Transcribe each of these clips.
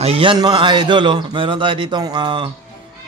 Ayan mga idol, oh. Meron tayo ditong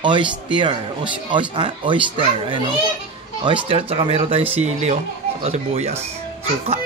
oyster. Oyster, ayan oh. Oyster, tsaka meron tayong sili, oh. Saka sibuyas, suka.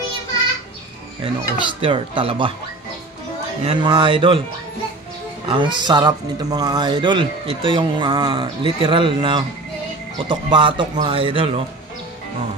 Ayan oh, oyster, talaba. Ayan mga idol. Ang sarap nito mga idol. Ito yung literal na putok-batok mga idol, oh. Oh.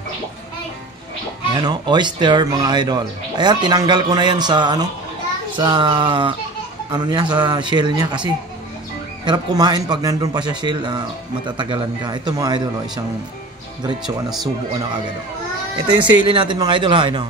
Ayan oh, oyster mga idol. Ayan, tinanggal ko na yan sa sa shell niya kasi hirap kumain pag nandun pa siya shell, matatagalan ka. Ito mga idol, oh, isang diretso ka na, subo ka na agad. Oh. Ito yung sili natin mga idol, ha, ano.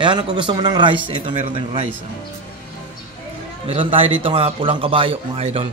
Ayan, kung gusto mo ng rice, ito meron tayong rice. Meron tayo dito nga pulang kabayo mga idol.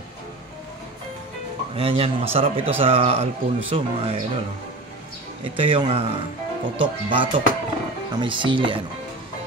Ayan yan, masarap ito sa Alfonso mga idol. Oh. Ito yung putok batok na may sili, ano.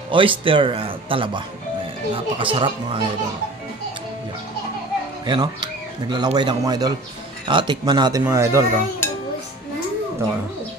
Oyster talaba. Ayan, napakasarap mga idol. Ayan o, naglalaway na ako mga idol. Tikman natin mga idol. Ito,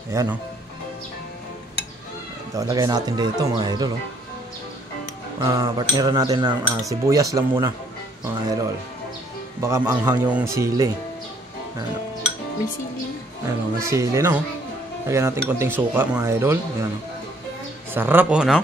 ayan o. Ito, lagay natin dito mga idol o. Partneran natin ng sibuyas lang muna mga idol. Baka maanghang yung sili. Ayan o. May sili na. Ayan o, may sili na o. Lagyan natin konting suka mga idol. Ayan o. Sarap o, no?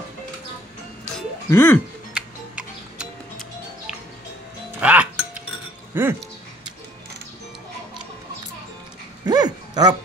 Sarap.